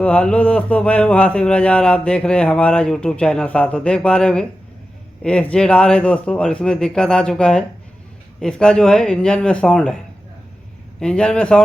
तो हेलो दोस्तों, मैं हूँ हासिफ रजा और आप देख रहे हैं हमारा यूट्यूब चैनल। साथ तो देख पा रहे होंगे SZ-R है दोस्तों, और इसमें दिक्कत आ चुका है। इसका जो है इंजन में साउंड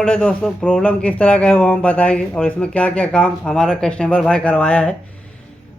है दोस्तों। प्रॉब्लम किस तरह का है वो हम बताएंगे, और इसमें क्या क्या काम हमारा कस्टमर भाई करवाया है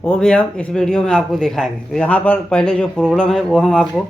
वो भी हम इस वीडियो में आपको दिखाएंगे। तो यहाँ पर पहले जो प्रॉब्लम है वो हम आपको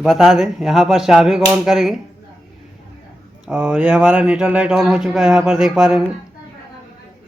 बता दें। यहाँ पर चाबी को ऑन करेंगे और ये हमारा न्यूट्रल लाइट ऑन हो चुका है, यहाँ पर देख पा रहे होंगे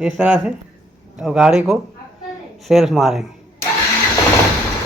इस तरह से। और गाड़ी को सेल्फ मारेंगे,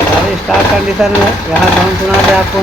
गाड़ी स्टार्ट कंडीशन में है। यहाँ साउंड सुना दे आपको।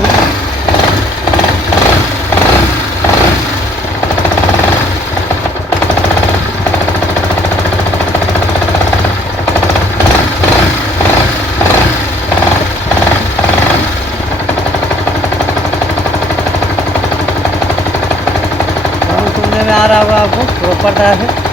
साउंड सुनने में आ रहा होगा आपको प्रॉपर तरह से।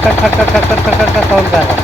खट खट खट खट खट खट का साउंड कर रहा है।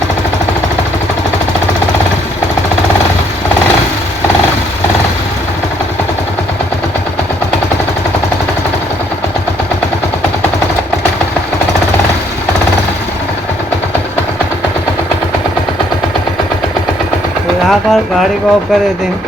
तो यहाँ पर गाड़ी को ऑफ कर देते हैं।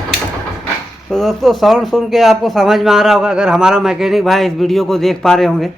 तो दोस्तों साउंड सुन के आपको समझ में आ रहा होगा, अगर हमारा मैकेनिक भाई इस वीडियो को देख पा रहे होंगे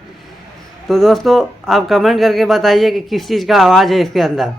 तो दोस्तों आप कमेंट करके बताइए कि किस चीज़ का आवाज़ है इसके अंदर।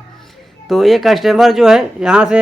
तो ये कस्टमर जो है यहाँ से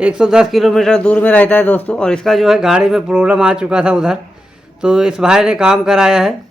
110 किलोमीटर दूर में रहता है दोस्तों, और इसका जो है गाड़ी में प्रॉब्लम आ चुका था उधर। तो इस भाई ने काम कराया है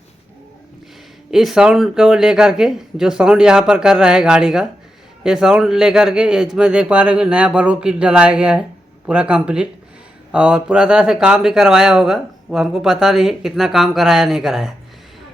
इस साउंड को लेकर के। जो साउंड यहाँ पर कर रहा है गाड़ी का, ये साउंड लेकर के इसमें देख पा रहे हैं नया बलून किट डलाया गया है पूरा कंप्लीट, और पूरा तरह से काम भी करवाया होगा। वो हमको पता नहीं कितना काम कराया नहीं कराया,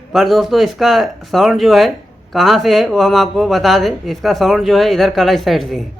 पर दोस्तों इसका साउंड जो है कहाँ से है वो हम आपको बता दें। इसका साउंड जो है इधर क्लच साइड से है,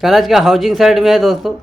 क्लच का हाउसिंग साइड में है दोस्तों।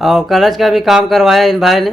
और क्लच का भी काम करवाया इन भाई ने,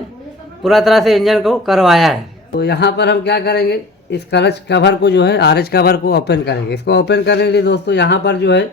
पूरा तरह से इंजन को करवाया है। तो यहाँ पर हम क्या करेंगे, इस क्लच कवर को जो है RH कवर को ओपन करेंगे। इसको ओपन करने के लिए दोस्तों यहाँ पर जो है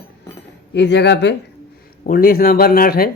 इस जगह पे 19 नंबर नट है।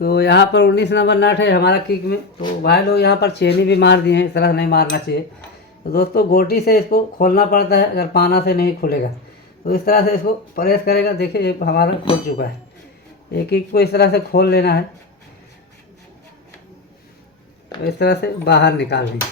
तो यहाँ पर 19 नंबर नट है हमारा किक में। तो भाई लोग यहाँ पर चेनी भी मार दिए हैं, इस तरह नहीं मारना चाहिए। तो दोस्तों गोटी से इसको खोलना पड़ता है, अगर पाना से नहीं खुलेगा। तो इस तरह से इसको प्रेस करेगा। देखिए ये हमारा खुल चुका है। एक किक को इस तरह से खोल लेना है, तो इस तरह से बाहर निकाल लेंगे।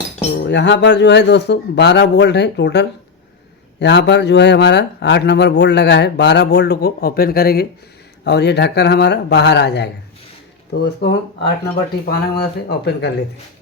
तो यहाँ पर जो है दोस्तों 12 बोल्ट है टोटल। यहाँ पर जो है हमारा 8 नंबर बोल्ट लगा है। 12 बोल्ट को ओपन करेंगे और ये ढक्कन हमारा बाहर आ जाएगा। तो इसको हम 8 नंबर टिपाना की मदद से ओपन कर लेते हैं।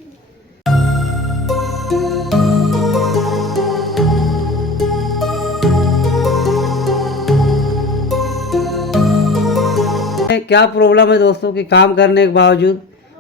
क्या प्रॉब्लम है दोस्तों कि काम करने के बावजूद,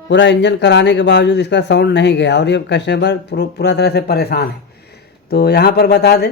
पूरा इंजन कराने के बावजूद इसका साउंड नहीं गया, और ये कस्टमर पूरा तरह से परेशान है। तो यहाँ पर बता दें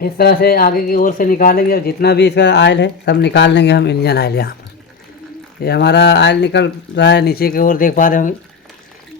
इस तरह से आगे की ओर से निकालेंगे, और जितना भी इसका आयल है सब निकाल लेंगे हम। इंजन आयल यहाँ पर ये हमारा आयल निकल रहा है, नीचे की ओर देख पा रहे होंगे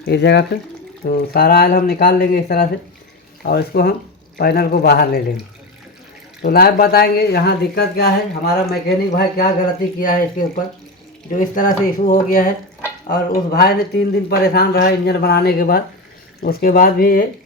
इस जगह पे। तो सारा आयल हम निकाल लेंगे इस तरह से, और इसको हम पैनल को बाहर ले लेंगे। तो लाइव बताएंगे यहाँ दिक्कत क्या है, हमारा मैकेनिक भाई क्या गलती किया है इसके ऊपर, जो इस तरह से इशू हो गया है। और उस भाई ने 3 दिन परेशान रहा इंजन बनाने के बाद, उसके बाद भी ये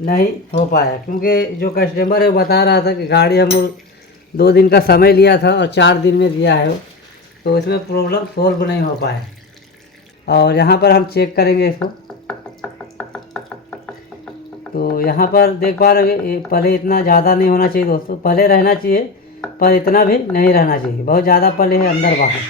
नहीं हो पाया। क्योंकि जो कस्टमर है वो बता रहा था कि गाड़ी हम 2 दिन का समय लिया था और 4 दिन में दिया है वो, तो इसमें प्रॉब्लम सोल्व नहीं हो पाया। और यहाँ पर हम चेक करेंगे इसको। तो यहाँ पर देख पा रहे हैं पले इतना ज़्यादा नहीं होना चाहिए दोस्तों, पले रहना चाहिए पर इतना भी नहीं रहना चाहिए। बहुत ज़्यादा पले है अंदर बाहर,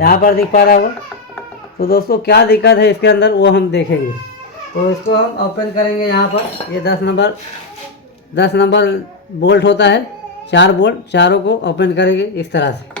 यहाँ पर दिख पा रहा होगा। तो दोस्तों क्या दिक्कत है इसके अंदर वो हम देखेंगे। तो इसको हम ओपन करेंगे। यहाँ पर ये 10 नंबर बोल्ट होता है, 4 बोल्ट, चारों को ओपन करेंगे इस तरह से।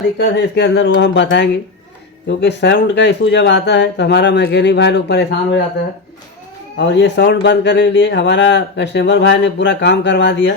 दिक्कत है इसके अंदर वो हम बताएंगे, क्योंकि साउंड का इशू जब आता है तो हमारा मैकेनिक भाई लोग परेशान हो जाता है। और ये साउंड बंद करने के लिए हमारा कस्टमर भाई ने पूरा काम करवा दिया,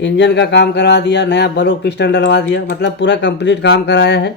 इंजन का काम करवा दिया, नया ब्लोक पिस्टन डलवा दिया, मतलब पूरा कंप्लीट काम कराया है,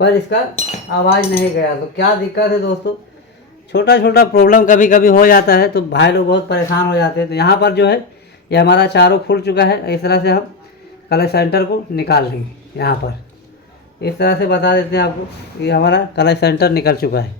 पर इसका आवाज़ नहीं गया। तो क्या दिक्कत है दोस्तों, छोटा छोटा प्रॉब्लम कभी कभी हो जाता है, तो भाई लोग बहुत परेशान हो जाते हैं। तो यहाँ पर जो है ये हमारा चारों खुल चुका है। इस तरह से हम क्लच सेंटर को निकाल लेंगे। यहाँ पर इस तरह से बता देते हैं आपको, ये हमारा क्लच सेंटर निकल चुका है।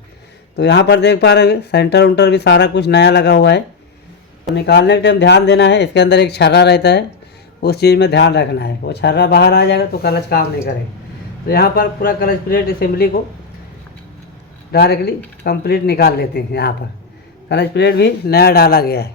तो यहाँ पर देख पा रहे हैं सेंटर उंटर भी सारा कुछ नया लगा हुआ है। तो निकालने के टाइम ध्यान देना है, इसके अंदर एक छर्रा रहता है, उस चीज़ में ध्यान रखना है। वो छर्रा बाहर आ जाएगा तो क्लच काम नहीं करेगा। तो यहाँ पर पूरा क्लच प्लेट असेंबली को डायरेक्टली कंप्लीट निकाल लेते हैं। यहाँ पर क्लच प्लेट भी नया डाला गया है,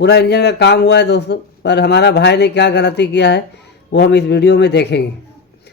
पूरा इंजन का काम हुआ है दोस्तों। पर हमारा भाई ने क्या गलती किया है वो हम इस वीडियो में देखेंगे।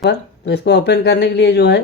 पर तो इसको ओपन करने के लिए जो है,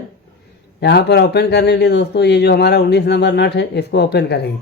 यहाँ पर ओपन करने के लिए दोस्तों ये जो हमारा 19 नंबर नट है इसको ओपन करेंगे।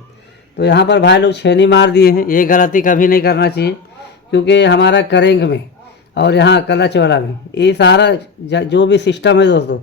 तो यहाँ पर भाई लोग छेनी मार दिए हैं। ये गलती कभी नहीं करना चाहिए, क्योंकि हमारा करेंग में और यहाँ क्लच वाला में ये सारा जो भी सिस्टम है दोस्तों,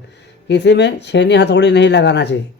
किसी में छेनी हथौड़ी नहीं लगाना चाहिए।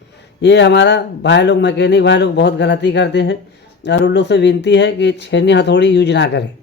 ये हमारा भाई लोग मैकेनिक भाई लोग बहुत गलती करते हैं, और उन लोग से विनती है कि छेनी हथौड़ी यूज ना करें।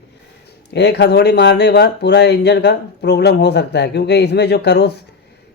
एक हथौड़ी मारने के बाद पूरा इंजन का प्रॉब्लम हो सकता है, क्योंकि इसमें जो करोस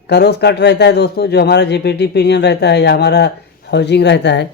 कट रहता है दोस्तों, जो हमारा जेपीटी पिनियन रहता है या हमारा हाउसिंग रहता है,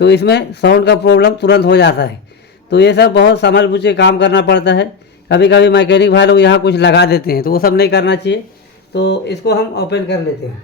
तो इसमें साउंड का प्रॉब्लम तुरंत हो जाता है। तो ये सब बहुत समझ बूझ के काम करना पड़ता है। कभी कभी मैकेनिक भाई लोग यहाँ कुछ लगा देते हैं, तो वो सब नहीं करना चाहिए। तो इसको हम ओपन कर लेते हैं।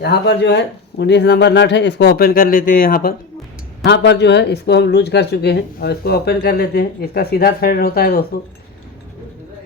यहाँ पर जो है 19 नंबर नट है, इसको ओपन कर लेते हैं। यहाँ पर जो है इसको हम लूज कर चुके हैं और इसको ओपन कर लेते हैं। इसका सीधा थ्रेड होता है दोस्तों,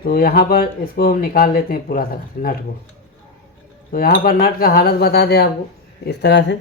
तो यहाँ पर इसको हम निकाल लेते हैं पूरा तरह से नट को। तो यहाँ पर नट का हालत बता दें आपको, इस तरह से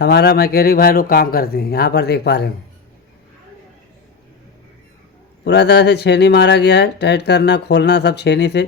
हमारा मैकेनिक भाई लोग काम करते हैं। यहाँ पर देख पा रहे हो पूरा तरह से छेनी मारा गया है, टाइट करना खोलना सब छेनी से।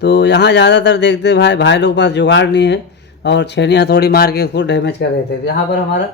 तो यहाँ ज़्यादातर देखते भाई लोग पास जुगाड़ नहीं है और छेनी हथौड़ी मार के उसको डैमेज कर देते हैं। यहाँ पर हमारा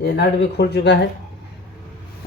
ये नट भी खुल चुका है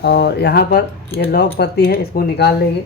और यहाँ पर ये लॉक पत्ती है, इसको निकाल लेंगे।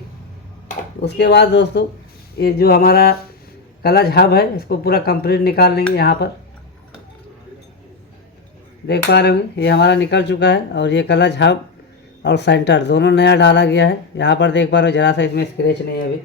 उसके बाद दोस्तों ये जो हमारा क्लच हब है इसको पूरा कंप्लीट निकाल लेंगे। यहाँ पर देख पा रहे होंगे ये हमारा निकल चुका है, और ये क्लच हब और सेंटर दोनों नया डाला गया है। यहाँ पर देख पा रहे हो जरा सा इसमें स्क्रैच नहीं है अभी।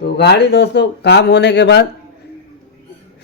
तो गाड़ी दोस्तों काम होने के बाद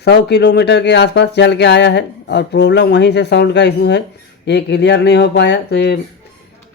100 किलोमीटर के आसपास चल के आया है, और प्रॉब्लम वहीं से साउंड का इशू है, ये क्लियर नहीं हो पाया। तो ये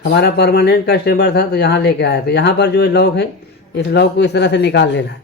हमारा परमानेंट कस्टमर था तो यहाँ लेके आया। तो यहाँ पर जो लॉक है इस लॉक को इस तरह से निकाल लेना है।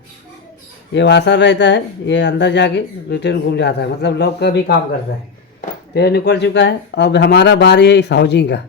ये वाशर रहता है, ये अंदर जाके रिटर्न घूम जाता है, मतलब लॉक का भी काम करता है। तो ये निकल चुका है। अब हमारा बारी है इस हाउसिंग का।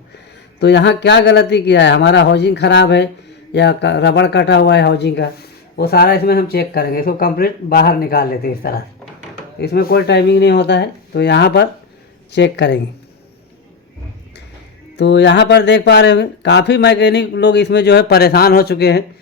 तो यहाँ क्या गलती किया है, हमारा हाउसिंग ख़राब है या रबड़ कटा हुआ है हाउसिंग का, वो सारा इसमें हम चेक करेंगे। इसको कंप्लीट बाहर निकाल लेते हैं इस तरह से, इसमें कोई टाइमिंग नहीं होता है। तो यहाँ पर चेक करेंगे। तो यहाँ पर देख पा रहे होंगे काफ़ी मैकेनिक लोग इसमें जो है परेशान हो चुके हैं।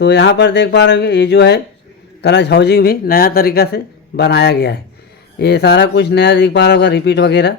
तो यहाँ पर देख पा रहे होंगे ये जो है क्लच हाउसिंग भी नया तरीक़ा से बनाया गया है। ये सारा कुछ नया दिख पा रहा होगा, रिपीट वगैरह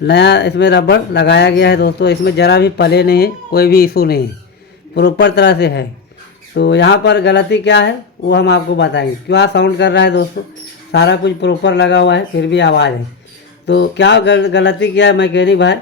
नया इसमें रबड़ लगाया गया है दोस्तों। इसमें ज़रा भी पले नहीं है, कोई भी इशू नहीं है, प्रॉपर तरह से है। तो यहाँ पर गलती क्या है वो हम आपको बताएंगे। क्या साउंड कर रहा है दोस्तों, सारा कुछ प्रॉपर लगा हुआ है फिर भी आवाज़ है। तो क्या गलती किया है मैकेनिक भाई,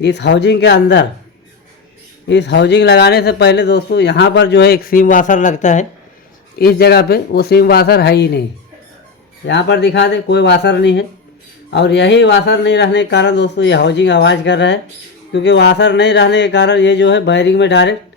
इस हाउसिंग के अंदर, इस हाउसिंग लगाने से पहले दोस्तों यहाँ पर जो है एक सीम वाशर लगता है, इस जगह पे वो सीम वाशर है ही नहीं। यहाँ पर दिखा दे कोई वाशर नहीं है, और यही वाशर नहीं रहने के कारण दोस्तों ये हाउसिंग आवाज़ कर रहा है। क्योंकि वाशर नहीं रहने के कारण ये जो है वायरिंग में डायरेक्ट,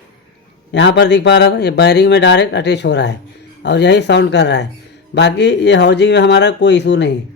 यहाँ पर दिख पा रहा है ये वायरिंग में डायरेक्ट अटैच हो रहा है और यही साउंड कर रहा है। बाकी ये हाउसिंग में हमारा कोई इशू नहीं है।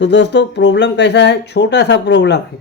तो दोस्तों प्रॉब्लम कैसा है, छोटा सा प्रॉब्लम है।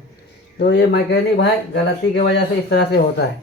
तो ये मैकेनिक भाई गलती की वजह से इस तरह से होता है।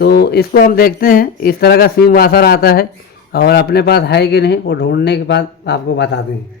तो इसको हम देखते हैं, इस तरह का सीम वाशर आता है और अपने पास है कि नहीं वो ढूंढने के बाद आपको बताते हैं।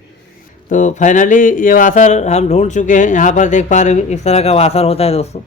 तो फाइनली ये वाशर हम ढूंढ चुके हैं। यहाँ पर देख पा रहे हैं इस तरह का वाशर होता है दोस्तों,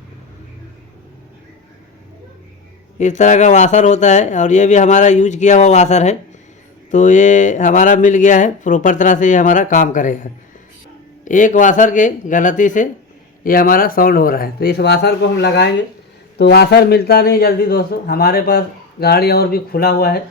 इस तरह का वाशर होता है, और ये भी हमारा यूज किया हुआ वाशर है। तो ये हमारा मिल गया है, प्रॉपर तरह से ये हमारा काम करेगा। एक वाशर के गलती से ये हमारा साउंड हो रहा है। तो इस वाशर को हम लगाएंगे। तो वाशर मिलता नहीं जल्दी दोस्तों, हमारे पास गाड़ी और भी खुला हुआ है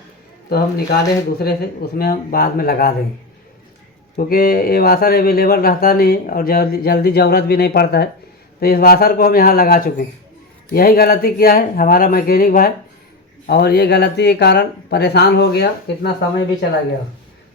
तो हम निकाले हैं दूसरे से, उसमें हम बाद में लगा देंगे। क्योंकि ये वाशर अवेलेबल रहता नहीं और जल्दी ज़रूरत भी नहीं पड़ता है। तो इस वाशर को हम यहाँ लगा चुके हैं। यही गलती किया है हमारा मैकेनिक भाई, और ये गलती के कारण परेशान हो गया, कितना समय भी चला गया।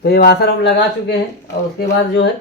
तो ये वाशर हम लगा चुके हैं, और उसके बाद जो है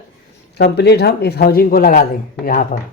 कंप्लीट हम इस हाउसिंग को लगा देंगे यहाँ पर।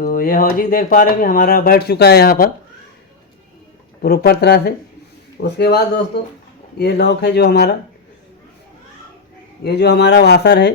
तो ये हाउसिंग देख पा रहे हैं हमारा बैठ चुका है यहाँ पर प्रॉपर तरह से। उसके बाद दोस्तों ये लॉक है जो हमारा, ये जो हमारा वाशर है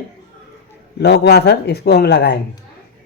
लॉक वाशर, इसको हम लगाएंगे।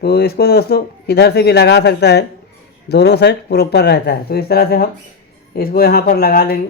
तो इसको दोस्तों इधर से भी लगा सकता है, दोनों साइड प्रॉपर रहता है। तो इस तरह से हम इसको यहाँ पर लगा लेंगे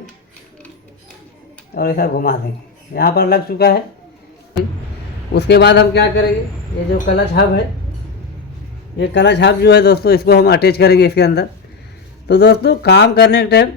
और ऐसा घुमा देंगे। यहाँ पर लग चुका है। उसके बाद हम क्या करेंगे, ये जो क्लच हब है, ये क्लच हब जो है दोस्तों इसको हम अटैच करेंगे इसके अंदर। तो दोस्तों काम करने के टाइम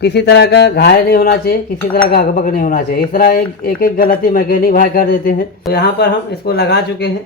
किसी तरह का घायल नहीं होना चाहिए, किसी तरह का अकबक नहीं होना चाहिए। इस तरह एक गलती मैकेनिक भाई कर देते हैं। तो यहाँ पर हम इसको लगा चुके हैं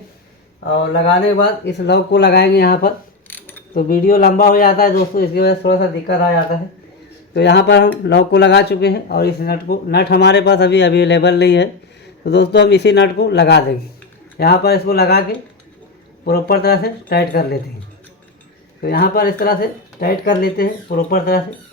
और लगाने के बाद इस लॉक को लगाएंगे यहाँ पर। तो वीडियो लंबा हो जाता है दोस्तों, इसकी वजह से थोड़ा सा दिक्कत आ जाता है। तो यहाँ पर हम लॉक को लगा चुके हैं और इस नट हमारे पास अभी अवेलेबल नहीं है। तो दोस्तों हम इसी नट को लगा देंगे। यहाँ पर इसको लगा के प्रॉपर तरह से टाइट कर लेते हैं। तो यहाँ पर इस तरह से टाइट कर लेते हैं प्रॉपर तरह से।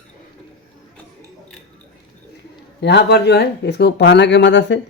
यहाँ पर जो है इसको पाना के मदद से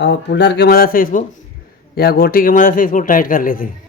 और पुलर के मदद से इसको या गोटी की मदद से इसको टाइट कर लेते हैं।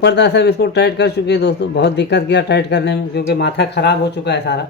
प्रॉपर तरह से हम इसको टाइट कर चुके हैं दोस्तों। बहुत दिक्कत किया टाइट करने में क्योंकि माथा ख़राब हो चुका है सारा।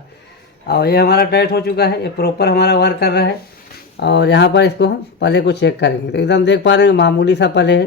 और ये हमारा टाइट हो चुका है, ये प्रॉपर हमारा वर्क कर रहा है। और यहाँ पर इसको हम पले को चेक करेंगे। तो एकदम देख पा रहे हैं मामूली सा पले है।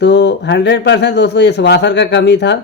तो 100% दोस्तों इस वाशर का कमी था।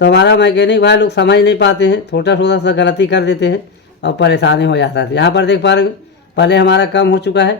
तो हमारा मैकेनिक भाई लोग समझ नहीं पाते हैं, छोटा सा गलती कर देते हैं और परेशानी हो जाता है। यहाँ पर देख पा रहे हैं पहले हमारा कम हो चुका है।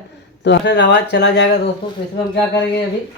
तो फिर आवाज़ चला जाएगा दोस्तों। तो इसमें हम क्या करेंगे, अभी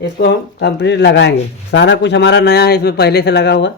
इसको हम कंप्लीट लगाएंगे। सारा कुछ हमारा नया है, इसमें पहले से लगा हुआ।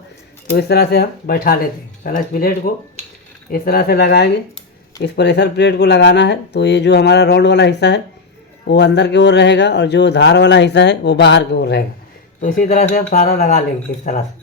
तो इस तरह से हम बैठा लेते हैं। क्लच प्लेट को इस तरह से लगाएंगे। इस प्रेशर प्लेट को लगाना है। तो ये जो हमारा राउंड वाला हिस्सा है वो अंदर की ओर रहेगा और जो धार वाला हिस्सा है वो बाहर की ओर रहेगा। तो इसी तरह से हम सारा लगा लेंगे इस तरह से।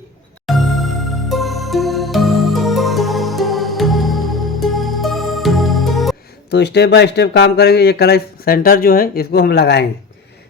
तो स्टेप बाय स्टेप काम करेंगे। ये क्लच सेंटर जो है इसको हम लगाएंगे।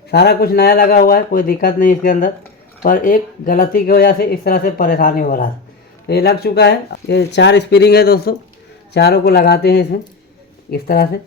सारा कुछ नया लगा हुआ है, कोई दिक्कत नहीं इसके अंदर, पर एक गलती की वजह से इस तरह से परेशानी हो रहा है। तो ये लग चुका है। ये 4 स्प्रिंग है दोस्तों, चारों को लगाते हैं इसमें इस तरह से।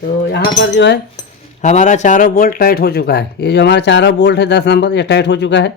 तो यहाँ पर जो है हमारा चारों बोल्ट टाइट हो चुका है। ये जो हमारा चारों बोल्ट है 10 नंबर, ये टाइट हो चुका है।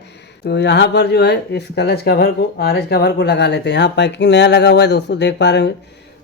तो यहाँ पर जो है इस क्लच कवर को, आरएच कवर को लगा लेते हैं। यहाँ पैकिंग नया लगा हुआ है दोस्तों, देख पा रहे हैं।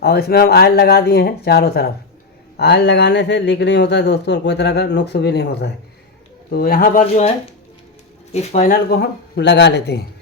और इसमें हम ऑयल लगा दिए हैं चारों तरफ। ऑयल लगाने से लीक नहीं होता है दोस्तों और कोई तरह का नुक्स भी नहीं होता है। तो यहाँ पर जो है इस पैनल को हम लगा लेते हैं।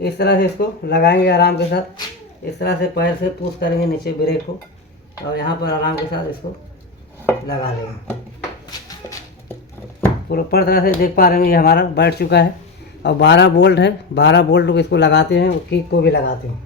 इस तरह से इसको लगाएंगे आराम के साथ। इस तरह से पैर से पुश करेंगे नीचे ब्रेक को और यहाँ पर आराम के साथ इसको लगा लेंगे। प्रॉपर तरह से देख पा रहे हैं ये हमारा बैठ चुका है। और 12 बोल्ट है, 12 बोल्ट को इसको लगाते हैं और किक को भी लगाते हैं।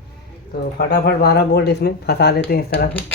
तो फटाफट 12 बोल्ट इसमें फंसा लेते हैं इस तरह से।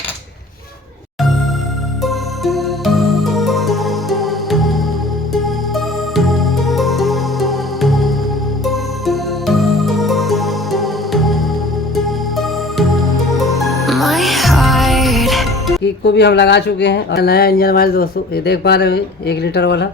किक को भी हम लगा चुके हैं। और नया इंजन ऑयल दोस्तों ये देख पा रहे हैं 1 लीटर वाला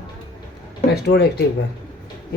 कैस्ट्रोल एक्टिव का।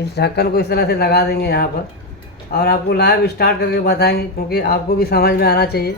इस ढक्कन को इस तरह से लगा देंगे यहाँ पर और आपको लाइव स्टार्ट करके बताएंगे क्योंकि आपको भी समझ में आना चाहिए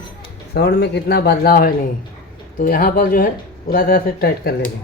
साउंड में कितना बदलाव है नहीं। तो यहाँ पर जो है पूरा तरह से टाइट कर लेंगे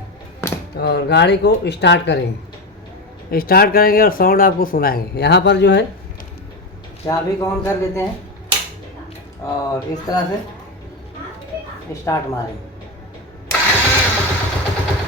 और गाड़ी को स्टार्ट करेंगे और साउंड आपको सुनाएंगे। यहाँ पर जो है चाबी को ऑन कर लेते हैं और इस तरह से स्टार्ट मारेंगे।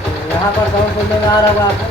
तो यहाँ पर साउंड सुनने में आ रहा होगा आपको,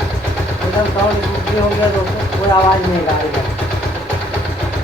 एकदम साउंड हो गया दोस्तों, कोई आवाज़ नहीं गाड़ी का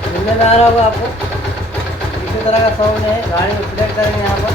सुनने में आ रहा होगा आपको। किसी तरह का साउंड है। गाड़ी को सिलेक्ट करेंगे यहाँ पर।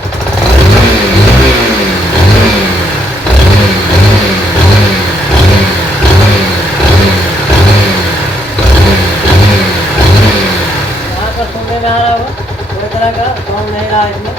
यहाँ पर सुनने में आ रहा होगा, कोई तरह का साउंड नहीं रहा इसमें,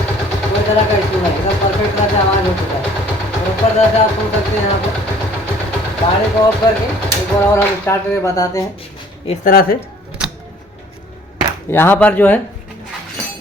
कोई तरह का इशू नहीं, एकदम परफेक्ट तरह से आवाज़ हो चुका है। प्रॉपर तरह से आप सुन सकते हैं। यहाँ पर गाड़ी को ऑफ करके एक बार और हम स्टार्ट करके बताते हैं इस तरह से। यहाँ पर जो है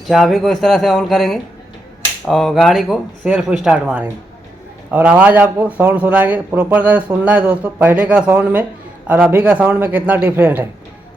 चाबी को इस तरह से ऑन करेंगे और गाड़ी को सेल्फ स्टार्ट मारेंगे। और आवाज़ आपको साउंड सुनाएंगे, प्रॉपर तरह से सुनना है दोस्तों। पहले का साउंड में और अभी का साउंड में कितना डिफरेंट है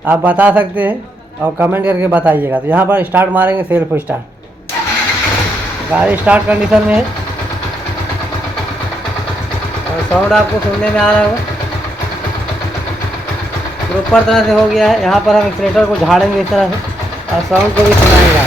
आप बता सकते हैं और कमेंट करके बताइएगा। तो यहाँ पर स्टार्ट मारेंगे, सेल्फ स्टार्ट, गाड़ी स्टार्ट कंडीशन में है और साउंड आपको सुनने में आ रहा होगा, प्रॉपर तरह से हो गया है। यहाँ पर हम एक्सीलेटर को झाड़ेंगे इस तरह से और साउंड को भी सुनाएंगे।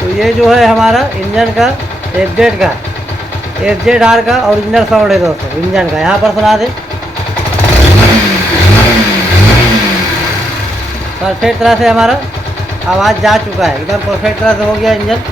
तो ये जो है हमारा इंजन का FZR का ओरिजिनल साउंड है दोस्तों, इंजन का। यहाँ पर सुना दे, परफेक्ट तरह से हमारा आवाज़ जा चुका है, एकदम परफेक्ट तरह से हो गया इंजन,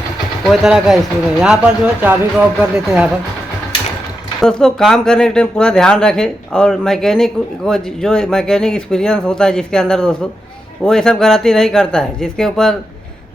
कोई तरह का इशू नहीं। यहाँ पर जो है चाबी को ऑफ कर देते हैं। यहाँ पर दोस्तों काम करने के टाइम पूरा ध्यान रखें और मैकेनिक को, जो मैकेनिक एक्सपीरियंस होता है जिसके अंदर दोस्तों, वो ये सब गलती नहीं करता है। जिसके ऊपर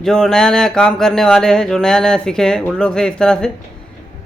जो नया नया काम करने वाले हैं, जो नया नया सीखे हैं, उन लोग से इस तरह से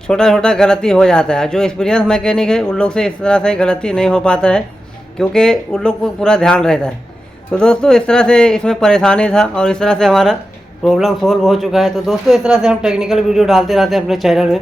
छोटा छोटा गलती हो जाता है। जो एक्सपीरियंस मैकेनिक है उन लोग से इस तरह से गलती नहीं हो पाता है, क्योंकि उन लोग को पूरा ध्यान रहता है। तो दोस्तों इस तरह से इसमें परेशानी था और इस तरह से हमारा प्रॉब्लम सोल्व हो चुका है। तो दोस्तों इस तरह से हम टेक्निकल वीडियो डालते रहते हैं अपने चैनल में।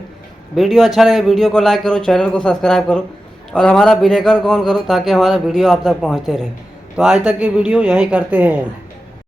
वीडियो अच्छा लगे वीडियो को लाइक करो, चैनल को सब्सक्राइब करो और हमारा बेल आइकन को ऑन करो ताकि हमारा वीडियो आप तक पहुँचते रहे। तो आज तक की वीडियो यहीं करते हैं।